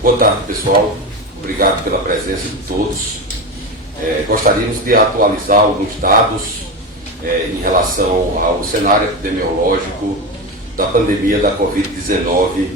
Boa tarde, pessoal. Obrigado pela presença de todos. Gostaríamos de atualizar alguns dados em relação ao cenário epidemiológico da pandemia da Covid-19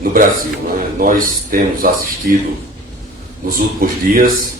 no Brasil, né? Nós temos assistido nos últimos dias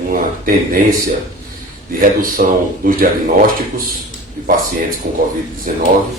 uma tendência de redução dos diagnósticos de pacientes com Covid-19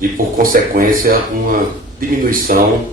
e, por consequência, uma diminuição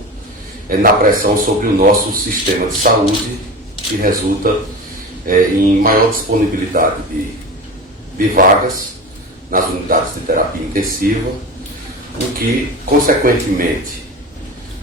na pressão sobre o nosso sistema de saúde, que resulta em maior disponibilidade de vagas nas unidades de terapia intensiva, o que, consequentemente,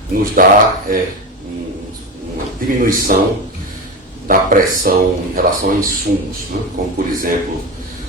nos dá uma diminuição da pressão em relação a insumos, né? Como, por exemplo,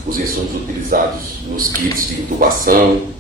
os insumos utilizados nos kits de intubação,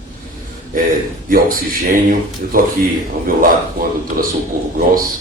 de oxigênio. Eu estou aqui ao meu lado com a doutora Socorro Gross,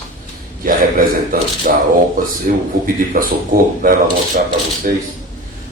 que é a representante da OPAS. Eu vou pedir para a Socorro para ela mostrar para vocês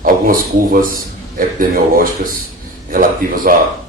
algumas curvas epidemiológicas relativas à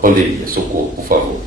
pandemia. Socorro, por favor.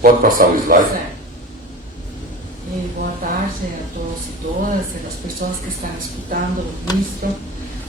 Pode passar o slide. Certo. Boa tarde a todos e todas, as pessoas que estão escutando, ministro.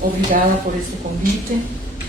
Obrigada por este convite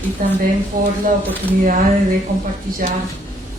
e também por a oportunidade de compartilhar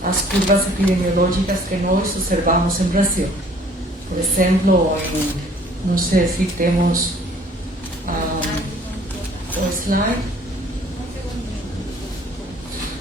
as curvas epidemiológicas que nós observamos em Brasil. Por exemplo, não sei se temos o slide.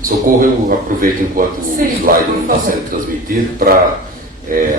Socorro, eu aproveito enquanto o slide não está sendo transmitido para,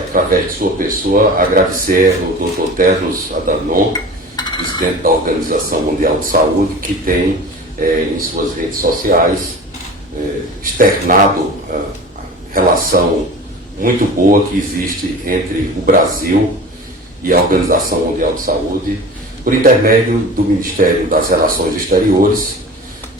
através de sua pessoa, agradecer ao Dr. Tedros Adhanom, presidente da Organização Mundial de Saúde, que tem em suas redes sociais externado a relação muito boa que existe entre o Brasil e a Organização Mundial de Saúde, por intermédio do Ministério das Relações Exteriores,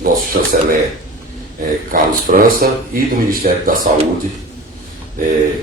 nosso chanceler Carlos França, e do Ministério da Saúde,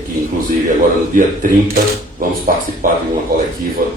que inclusive agora no dia 30 vamos participar de uma coletiva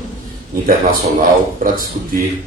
internacional para discutir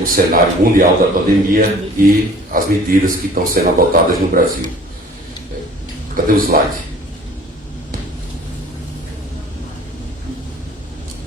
o cenário mundial da pandemia e as medidas que estão sendo adotadas no Brasil. Cadê o slide?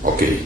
Ok.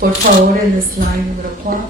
Por favor, el slide número 4.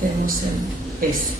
Tenemos ese.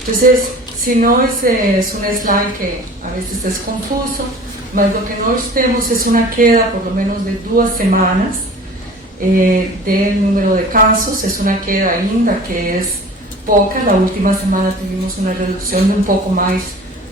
Entonces, si no es un slide que a veces es confuso, mas lo que nós temos es una queda por lo menos de 2 semanas del número de casos. Es una queda ainda que es poca. La última semana tuvimos una reducción de un poco más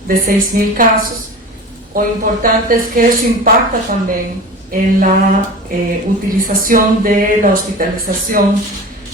de 6.000 casos. Lo importante es que eso impacta también en la utilización de la hospitalización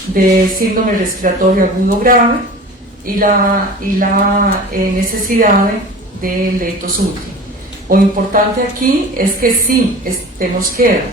de síndrome respiratorio agudo grave y la necesidad de leitos UTI. Lo importante aquí es que sí, temos queda,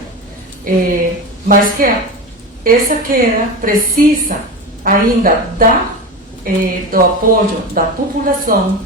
mas que essa queda precisa ainda do apoio da população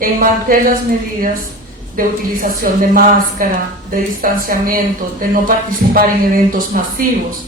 em manter as medidas de utilização de máscara, de distanciamento, de não participar em eventos massivos,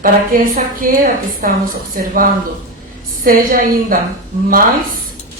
para que essa queda que estamos observando seja ainda mais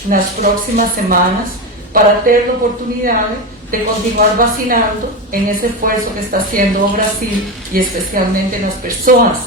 nas próximas semanas, para ter a oportunidade de continuar vacinando en ese esfuerzo que está haciendo Brasil y especialmente las personas.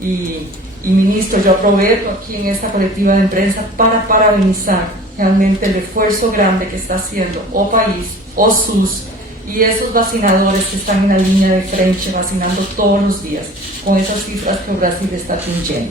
Y ministro, yo aprovecho aquí en esta colectiva de prensa para parabenizar realmente el esfuerzo grande que está haciendo o país, o SUS, y esos vacinadores que están en la línea de frente vacinando todos los días, com essas cifras que o Brasil está atingindo.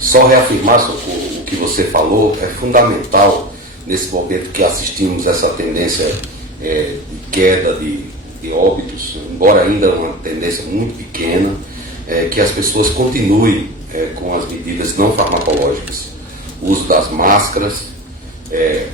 Só reafirmar, Socorro, o que você falou é fundamental nesse momento que assistimos essa tendência de queda de óbitos, embora ainda uma tendência muito pequena, que as pessoas continuem com as medidas não farmacológicas, o uso das máscaras,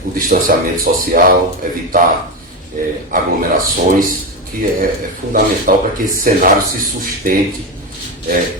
o distanciamento social, evitar aglomerações, que é fundamental para que esse cenário se sustente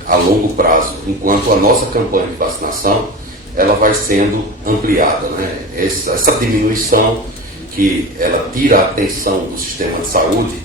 a longo prazo, enquanto a nossa campanha de vacinação ela vai sendo ampliada, né? Essa diminuição que ela tira a atenção do sistema de saúde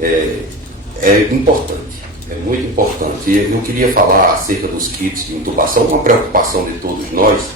é importante. é muito importante. Eu queria falar acerca dos kits de intubação, uma preocupação de todos nós.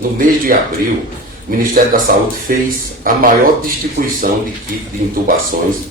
No mês de abril, o Ministério da Saúde fez a maior distribuição de kits de intubações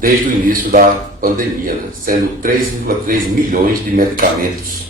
desde o início da pandemia, né? Sendo 3,3 milhões de medicamentos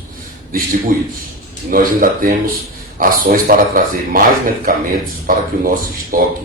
distribuídos. E nós ainda temos ações para trazer mais medicamentos para que o nosso estoque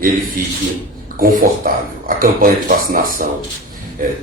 ele fique confortável. A campanha de vacinação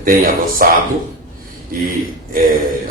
tem avançado e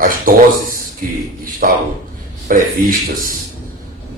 as doses que estavam previstas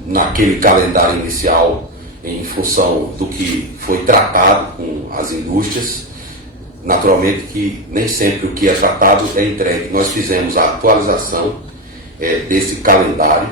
naquele calendário inicial, em função do que foi tratado com as indústrias, naturalmente que nem sempre o que é tratado é entregue. Nós fizemos a atualização desse calendário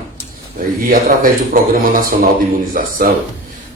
e através do Programa Nacional de Imunização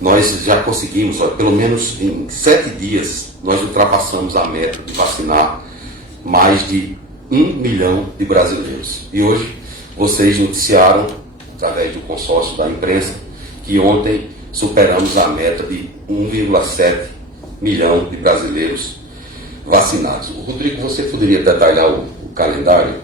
nós já conseguimos, pelo menos em 7 dias, nós ultrapassamos a meta de vacinar mais de 1 milhão de brasileiros. E hoje vocês noticiaram, através do consórcio da imprensa, que ontem superamos a meta de 1,7 milhão de brasileiros vacinados. Rodrigo, você poderia detalhar o calendário?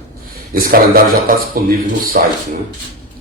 Esse calendário já está disponível no site, né?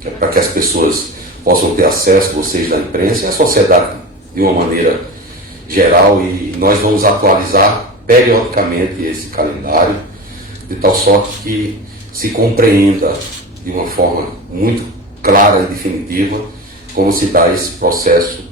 Que é para que as pessoas possam ter acesso, vocês da imprensa e a sociedade de uma maneira geral, e nós vamos atualizar periodicamente esse calendário, de tal sorte que se compreenda de uma forma muito clara e definitiva como se dá esse processo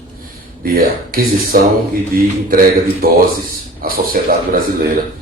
de aquisição e de entrega de doses à sociedade brasileira.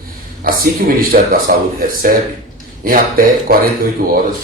Assim que o Ministério da Saúde recebe, em até 48 horas,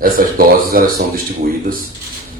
essas doses elas são distribuídas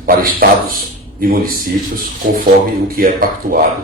para estados e municípios, conforme o que é pactuado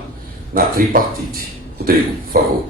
na tripartite. Rodrigo, por favor.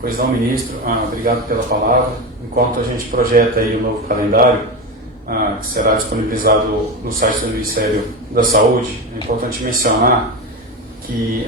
Pois não, ministro. Obrigado pela palavra. Enquanto a gente projeta aí o novo calendário, que será disponibilizado no site do Ministério da Saúde, é importante mencionar que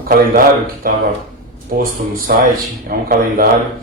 o calendário que estava posto no site é um calendário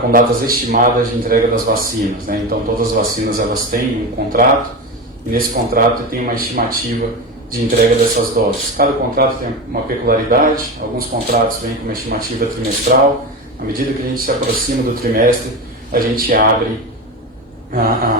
com datas estimadas de entrega das vacinas, né? Então todas as vacinas elas têm um contrato, e nesse contrato tem uma estimativa de entrega dessas doses. Cada contrato tem uma peculiaridade, alguns contratos vêm com uma estimativa trimestral. À medida que a gente se aproxima do trimestre, a gente abre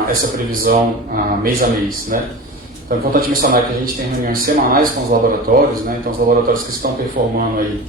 essa previsão mês a mês, né? Então é importante mencionar que a gente tem reuniões semanais com os laboratórios, né? Então os laboratórios que estão performando aí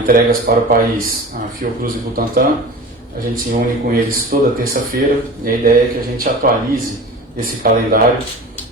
entregas para o país, Fiocruz e Butantan, a gente se une com eles toda terça-feira, e a ideia é que a gente atualize esse calendário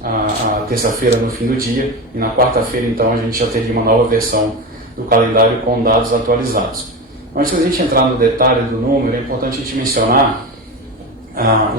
a terça-feira no fim do dia, e na quarta-feira então a gente já teria uma nova versão do calendário com dados atualizados. Antes de a gente entrar no detalhe do número, é importante a gente mencionar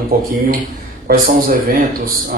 um pouquinho quais são os eventos,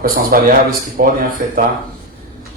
quais são as variáveis que podem afetar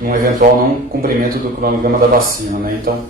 um eventual não cumprimento do cronograma da vacina, né? Então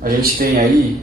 a gente tem aí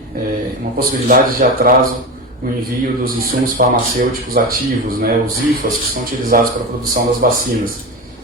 uma possibilidade de atraso no envio dos insumos farmacêuticos ativos, né, os IFAs, que são utilizados para a produção das vacinas.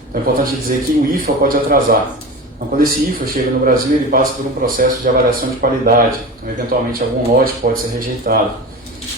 Então é importante dizer que o IFA pode atrasar. Então, quando esse IFA chega no Brasil, ele passa por um processo de avaliação de qualidade. Então, eventualmente, algum lote pode ser rejeitado.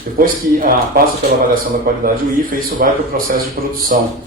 Depois que passa pela avaliação da qualidade o IFA, isso vai para o processo de produção.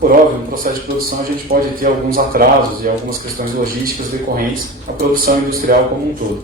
Por óbvio, no processo de produção a gente pode ter alguns atrasos e algumas questões logísticas decorrentes à produção industrial como um todo.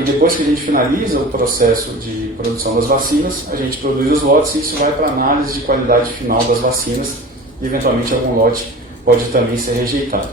E depois que a gente finaliza o processo de produção das vacinas, a gente produz os lotes e isso vai para a análise de qualidade final das vacinas e eventualmente algum lote pode também ser rejeitado.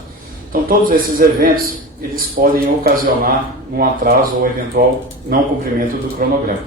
Então todos esses eventos eles podem ocasionar um atraso ou eventual não cumprimento do cronograma.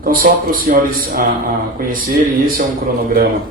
Então só para os senhores conhecerem, esse é um cronograma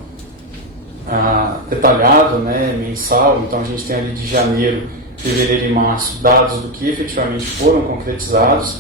detalhado, né, mensal. Então a gente tem ali de janeiro, fevereiro e março dados do que efetivamente foram concretizados.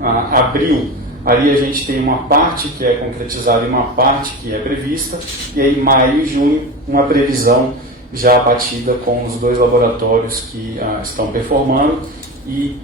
Abril, ali a gente tem uma parte que é concretizada e uma parte que é prevista, e aí maio e junho uma previsão já batida com os 2 laboratórios que estão performando e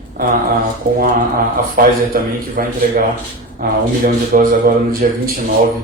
com a Pfizer também, que vai entregar 1 milhão de doses agora no dia 29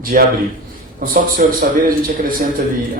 de abril. Então, só para os senhores saberem, a gente acrescenta ali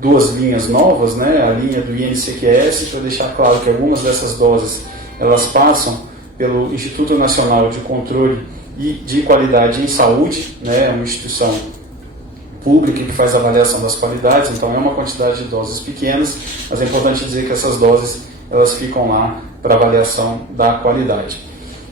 2 linhas novas, né? A linha do INCQS, para deixar claro que algumas dessas doses elas passam pelo Instituto Nacional de Controle e de Qualidade em Saúde, né? É uma instituição pública que faz a avaliação das qualidades, então é uma quantidade de doses pequenas, mas é importante dizer que essas doses elas ficam lá para avaliação da qualidade.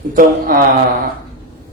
Então,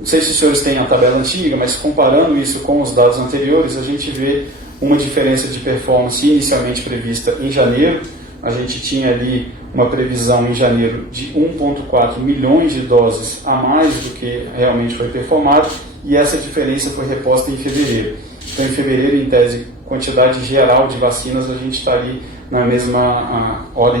Não sei se os senhores têm a tabela antiga, mas comparando isso com os dados anteriores, a gente vê uma diferença de performance inicialmente prevista em janeiro. A gente tinha ali uma previsão em janeiro de 1,4 milhões de doses a mais do que realmente foi performado, e essa diferença foi reposta em fevereiro. Então, em fevereiro, em tese, quantidade geral de vacinas, a gente está ali na mesma ordem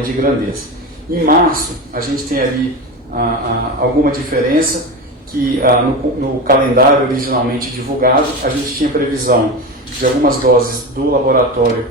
de grandeza. Em março, a gente tem ali alguma diferença, que no calendário originalmente divulgado, a gente tinha previsão de algumas doses do laboratório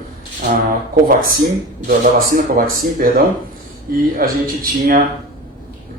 Covaxin, da vacina Covaxin, e a gente tinha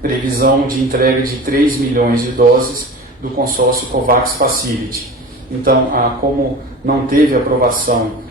previsão de entrega de 3 milhões de doses do consórcio COVAX Facility. Então, como não teve aprovação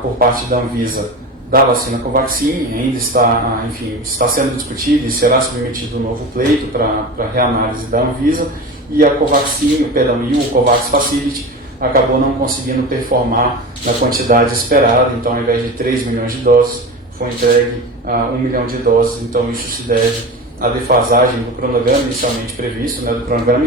por parte da Anvisa da vacina Covaxin, ainda está sendo discutido e será submetido um novo pleito para reanálise da Anvisa, e a Covaxin, e o COVAX Facility acabou não conseguindo performar na quantidade esperada. Então, ao invés de 3 milhões de doses, foi entregue 1 milhão de doses. Então, isso se deve à defasagem do cronograma inicialmente previsto, do cronograma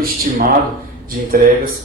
estimado de entregas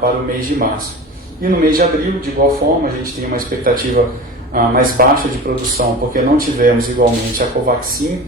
para o mês de março. E no mês de abril, de igual forma, a gente tem uma expectativa mais baixa de produção, porque não tivemos igualmente a Covaxin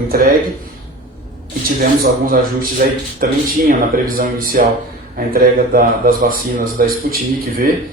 entregue, e tivemos alguns ajustes aí. Também tinha na previsão inicial a entrega das vacinas da Sputnik V,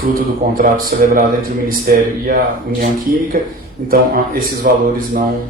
fruto do contrato celebrado entre o Ministério e a União Química. Então, esses valores não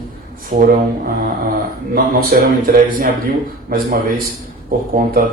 serão entregues em abril, mais uma vez, por conta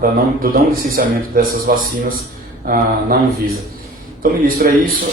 do não licenciamento dessas vacinas na Anvisa. Então, ministro, é isso.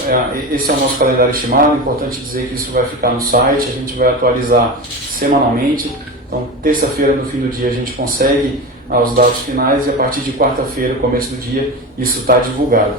Esse é o nosso calendário estimado. É importante dizer que isso vai ficar no site, a gente vai atualizar semanalmente. Então, terça-feira, no fim do dia, a gente consegue os dados finais, e a partir de quarta-feira, começo do dia, isso está divulgado.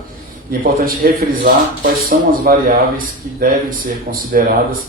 E é importante refrisar quais são as variáveis que devem ser consideradas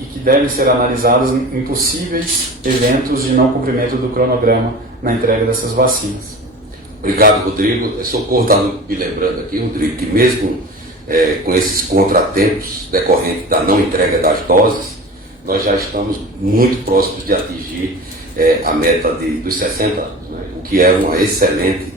e que devem ser analisadas em possíveis eventos de não cumprimento do cronograma na entrega dessas vacinas. Obrigado, Rodrigo. Socorro está me lembrando aqui, Rodrigo, que mesmo com esses contratempos decorrentes da não entrega das doses, nós já estamos muito próximos de atingir a meta dos 60 anos, o que é uma excelente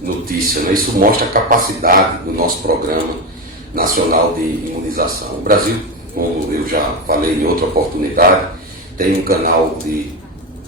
notícia. Isso mostra a capacidade do nosso Programa Nacional de Imunização. O Brasil, como eu já falei em outra oportunidade, tem um canal de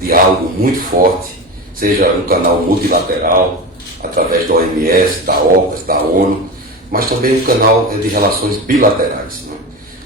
diálogo muito forte, seja um canal multilateral, através da OMS, da OPAS, da ONU, mas também um canal de relações bilaterais.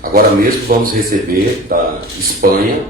Agora mesmo vamos receber da Espanha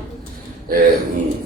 um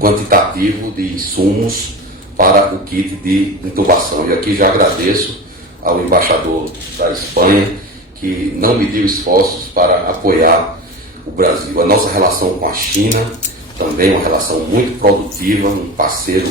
quantitativo de insumos para o kit de intubação. E aqui já agradeço ao embaixador da Espanha, que não mediu esforços para apoiar o Brasil. A nossa relação com a China também é uma relação muito produtiva, um parceiro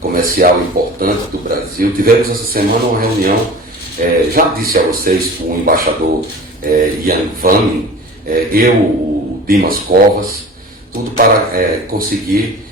comercial importante do Brasil. Tivemos essa semana uma reunião, já disse a vocês, com o embaixador Ian Vang, o Dimas Covas, tudo para conseguir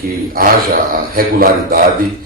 que haja a regularidade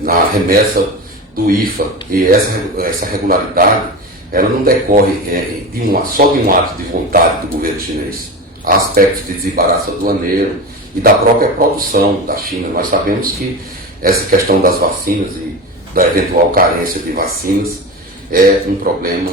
na remessa do IFA. E essa regularidade, ela não decorre só de um ato de vontade do governo chinês. Há aspectos de desembaraço aduaneiro e da própria produção da China. Nós sabemos que essa questão das vacinas e da eventual carência de vacinas é um problema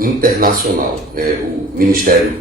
internacional. O Ministério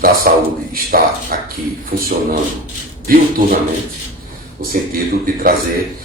da Saúde está aqui funcionando diuturnamente, no sentido de trazer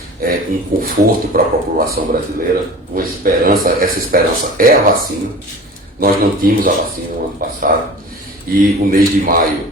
um conforto para a população brasileira, uma esperança. Essa esperança é a vacina. Nós não tínhamos a vacina no ano passado, e o mês de maio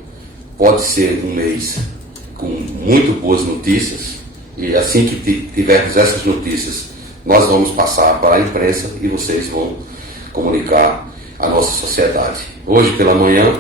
pode ser um mês com muito boas notícias, e assim que tivermos essas notícias, nós vamos passar para a imprensa e vocês vão comunicar à nossa sociedade. Hoje pela manhã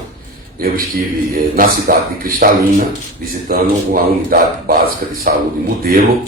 eu estive na cidade de Cristalina, visitando uma unidade básica de saúde modelo,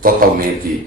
totalmente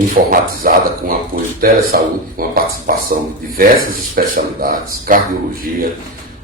informatizada, com apoio de telesaúde, com a participação de diversas especialidades: cardiologia,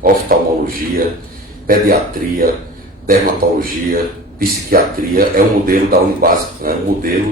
oftalmologia, pediatria, dermatologia, psiquiatria. É um modelo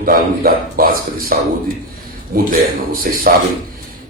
da unidade básica de saúde moderna. Vocês sabem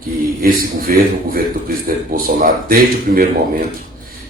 que esse governo, o governo do presidente Bolsonaro, desde o primeiro momento,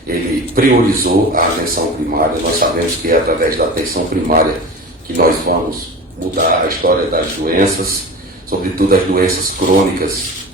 ele priorizou a atenção primária. Nós sabemos que é através da atenção primária que nós vamos mudar a história das doenças, sobretudo as doenças crônicas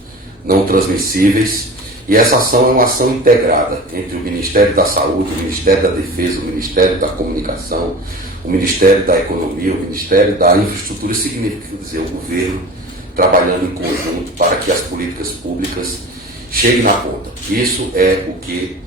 não transmissíveis. E essa ação é uma ação integrada entre o Ministério da Saúde, o Ministério da Defesa, o Ministério da Comunicação, o Ministério da Economia, o Ministério da Infraestrutura. Isso significa dizer o governo trabalhando em conjunto para que as políticas públicas cheguem na ponta. Isso é o que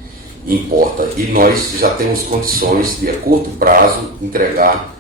importa. E nós já temos condições de, a curto prazo, entregar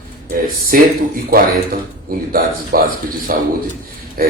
140 unidades básicas de saúde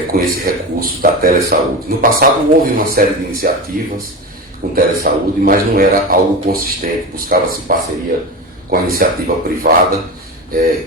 com esse recurso da telesaúde. No passado houve uma série de iniciativas com telesaúde, mas não era algo consistente, buscava-se parceria com a iniciativa privada,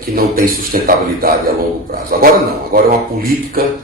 que não tem sustentabilidade a longo prazo. Agora não, agora é uma política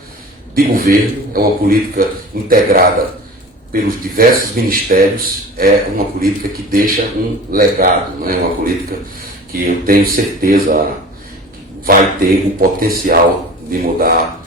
de governo, é uma política integrada pelos diversos ministérios, é uma política que deixa um legado, não é uma política que eu tenho certeza vai ter o potencial de mudar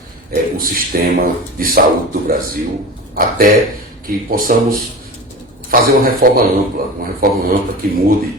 o sistema de saúde do Brasil, até que possamos fazer uma reforma ampla que mude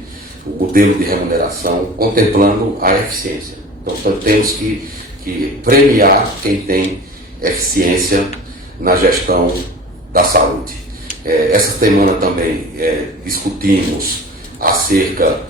o modelo de remuneração, contemplando a eficiência. Então temos que premiar quem tem eficiência na gestão da saúde. Essa semana também discutimos acerca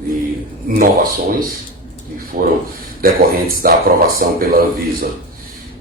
de inovações que foram decorrentes da aprovação pela Anvisa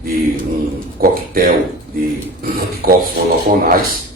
de um coquetel de anticorpos monoclonais,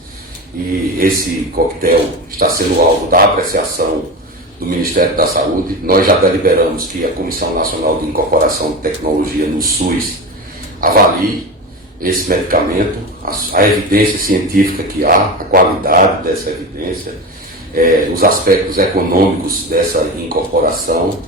e esse coquetel está sendo alvo da apreciação do Ministério da Saúde. Nós já deliberamos que a Comissão Nacional de Incorporação de Tecnologia no SUS avalie esse medicamento, a evidência científica que há, a qualidade dessa evidência, os aspectos econômicos dessa incorporação,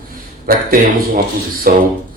para que tenhamos uma posição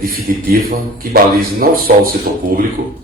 definitiva que balize não só o setor público,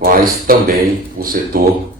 mas também o setor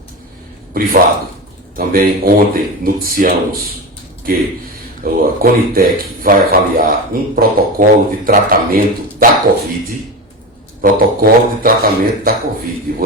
privado. Também ontem noticiamos que a Conitec vai avaliar um protocolo de tratamento da Covid. Vou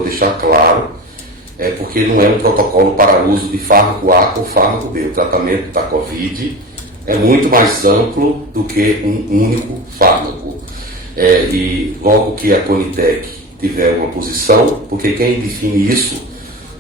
deixar claro, porque não é um protocolo para uso de fármaco A ou fármaco B. O tratamento da Covid é muito mais amplo do que um único fármaco. E logo que a Conitec tiver uma posição, porque quem define isso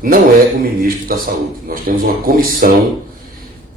não é o ministro da Saúde. Nós temos uma comissão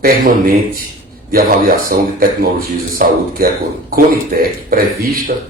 permanente de avaliação de tecnologias de saúde, que é a Conitec, prevista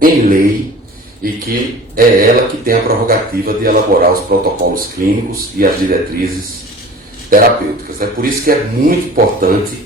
em lei, e que é ela que tem a prerrogativa de elaborar os protocolos clínicos e as diretrizes terapêuticas. É por isso que é muito importante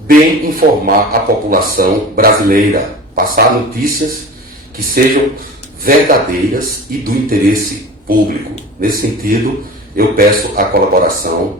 bem informar a população brasileira, passar notícias que sejam verdadeiras e do interesse público. Nesse sentido, eu peço a colaboração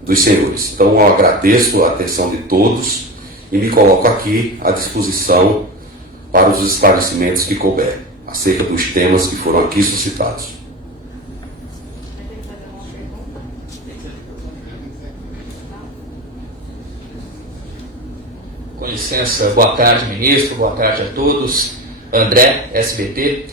dos senhores. Então, eu agradeço a atenção de todos e me coloco aqui à disposição para os esclarecimentos que couber acerca dos temas que foram aqui suscitados. Com licença, boa tarde, ministro, boa tarde a todos. André, SBT.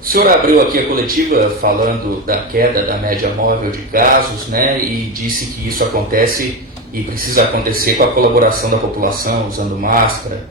O senhor abriu aqui a coletiva falando da queda da média móvel de casos, né, e disse que isso acontece e precisa acontecer com a colaboração da população, usando máscara,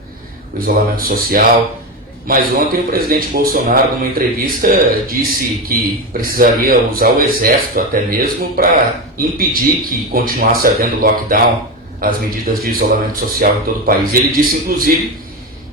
o isolamento social. Mas ontem o presidente Bolsonaro, numa entrevista, disse que precisaria usar o exército até mesmo para impedir que continuasse havendo lockdown, as medidas de isolamento social em todo o país. E ele disse, inclusive,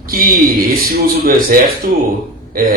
que esse uso do exército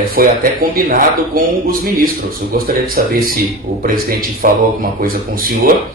foi até combinado com os ministros. Eu gostaria de saber se o presidente falou alguma coisa com o senhor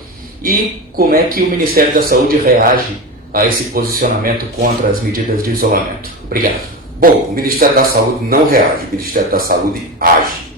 e como é que o Ministério da Saúde reage a esse posicionamento contra as medidas de isolamento. Obrigado. Bom, o Ministério da Saúde não reage, o Ministério da Saúde age.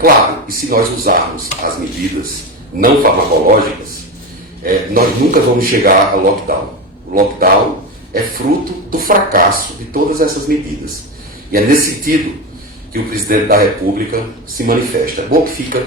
Claro, e se nós usarmos as medidas não farmacológicas, nós nunca vamos chegar ao lockdown. O lockdown é fruto do fracasso de todas essas medidas. E é nesse sentido que o presidente da República se manifesta. É bom que fica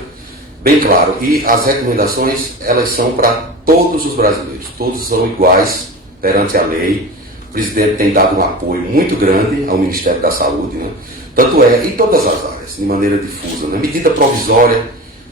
bem claro. E as recomendações, elas são para todos os brasileiros. Todos são iguais perante a lei. O presidente tem dado um apoio muito grande ao Ministério da Saúde, né? Tanto em todas as áreas, de maneira difusa, né? Medida provisória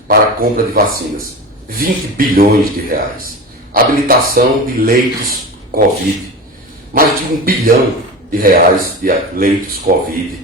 para a compra de vacinas, 20 bilhões de reais. habilitação de leitos Covid, mais de R$1 bilhão de leitos Covid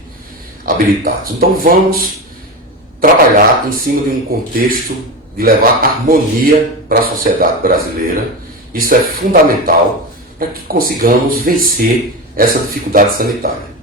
habilitados. Então vamos trabalhar em cima de um contexto de levar harmonia para a sociedade brasileira. Isso é fundamental para que consigamos vencer essa dificuldade sanitária.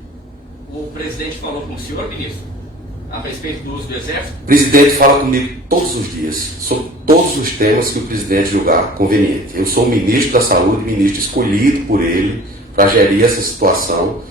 O presidente falou com o senhor, ministro, a respeito do uso do Exército? O presidente fala comigo todos os dias, sobre todos os temas que o presidente julgar conveniente. Eu sou o ministro da Saúde, ministro escolhido por ele para gerir essa situação,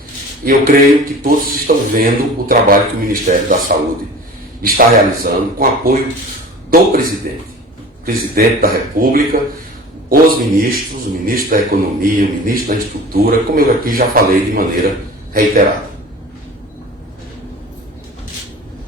e eu creio que todos estão vendo o trabalho que o Ministério da Saúde está realizando com apoio do presidente da República, os ministros, o ministro da Economia, o ministro da Infraestrutura, como eu aqui já falei de maneira reiterada.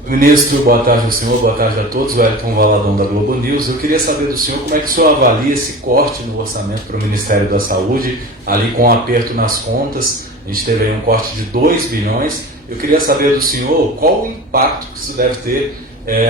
Ministro, boa tarde ao senhor, boa tarde a todos. O Wellington Valadão da Globo News. Eu queria saber do senhor como é que o senhor avalia esse corte no orçamento para o Ministério da Saúde, ali com um aperto nas contas. A gente teve aí um corte de 2 bilhões. Eu queria saber do senhor qual o impacto que isso deve ter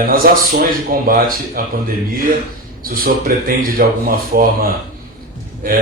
nas ações de combate à pandemia, se o senhor pretende de alguma forma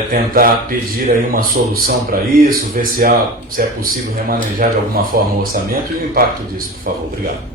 tentar pedir aí uma solução para isso, ver se é possível remanejar de alguma forma o orçamento e o impacto disso, por favor. Obrigado.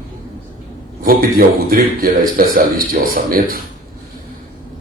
Vou pedir ao Rodrigo, que ele é especialista em orçamento.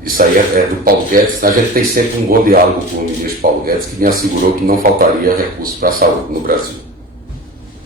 Isso aí é do Paulo Guedes. A gente tem sempre um bom diálogo com o ministro Paulo Guedes, que me assegurou que não faltaria recursos para a saúde no Brasil.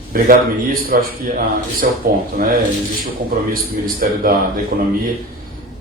Obrigado, ministro. Acho que esse é o ponto, né? Existe o compromisso do Ministério da Economia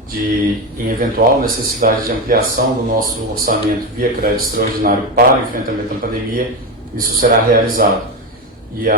de, em eventual necessidade de ampliação do nosso orçamento via crédito extraordinário para o enfrentamento da pandemia, isso será realizado. E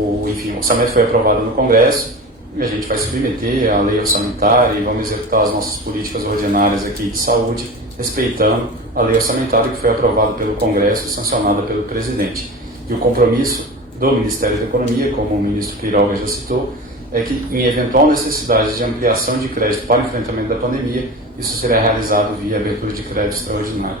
enfim, o orçamento foi aprovado no Congresso, e a gente vai submeter à lei orçamentária e vamos executar as nossas políticas ordinárias aqui de saúde, respeitando a lei orçamentária que foi aprovada pelo Congresso e sancionada pelo presidente. E o compromisso do Ministério da Economia, como o ministro Queiroga já citou, é que em eventual necessidade de ampliação de crédito para o enfrentamento da pandemia, isso será realizado via abertura de crédito extraordinário.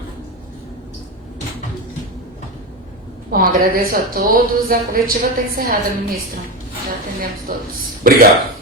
Bom, agradeço a todos. A coletiva está encerrada, ministro. Já atendemos todos. Obrigado.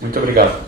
Muito obrigado.